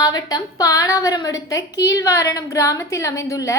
மாவட்டம் பானாவரம் அடுத்த கீழ்வாரணம் கிராமத்தில் அமைந்துள்ள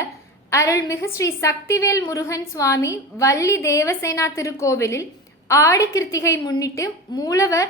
அருள்மிகு ஸ்ரீ சக்திவேல் முருகன் சுவாமி வள்ளி தேவசேனா திருக்கோவிலில் ஆடி கிருத்திகை முன்னிட்டு மூலவர்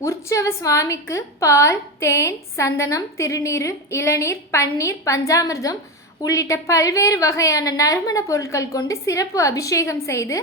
உற்சவ சுவாமிக்கு பால், தேன், சந்தனம், திருநீர், இளநீர், பன்னீர், பஞ்சாமிர்தம் உள்ளிட்ட பல்வேறு வகையான நறுமண பொருட்கள் கொண்டு சிறப்பு அபிஷேகம் செய்து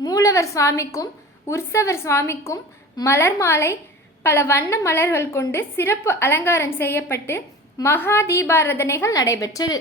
மூலவர் சுவாமிக்கும் உற்சவர் சுவாமிக்கும் மலர் மாலை, பல வண்ண மலர்கள் கொண்டு சிறப்பு அலங்காரம் செய்யப்பட்டு மகா தீபாராதனைகள் நடைபெற்றது.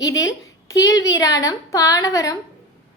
இதில் கீழ்வீராணம், பானவரம்,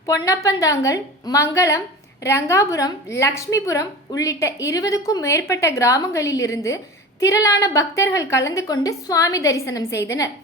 பொன்னப்பந்தாங்கல், மங்களம், ரங்காபுரம், லக்ஷ்மிபுரம் உள்ளிட்ட 20க்கும் மேற்பட்ட கிராமங்களில் இருந்து திரளான பக்தர்கள் கலந்து கொண்டு சுவாமி தரிசனம் செய்தனர்.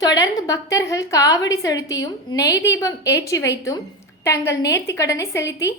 தொடர்ந்து பக்தர்கள் காவடி செலுத்தியும் நெய் தீபம் ஏற்றி வைத்தும் தங்கள் நேர்த்தி கடனை செலுத்தி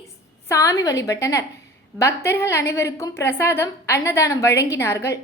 சாமி வழிபட்டனர். பக்தர்கள் அனைவருக்கும் பிரசாதம், அன்னதானம் வழங்கினார்கள்.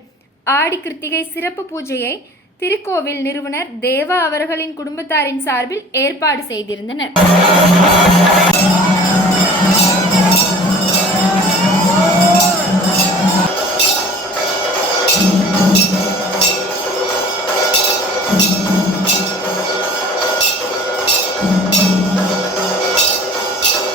ஆடி கிருத்திகை சிறப்பு பூஜையை திருக்கோவில் நிறுவனர் தேவா அவர்களின் குடும்பத்தாரின் சார்பில் ஏற்பாடு செய்திருந்தனர்.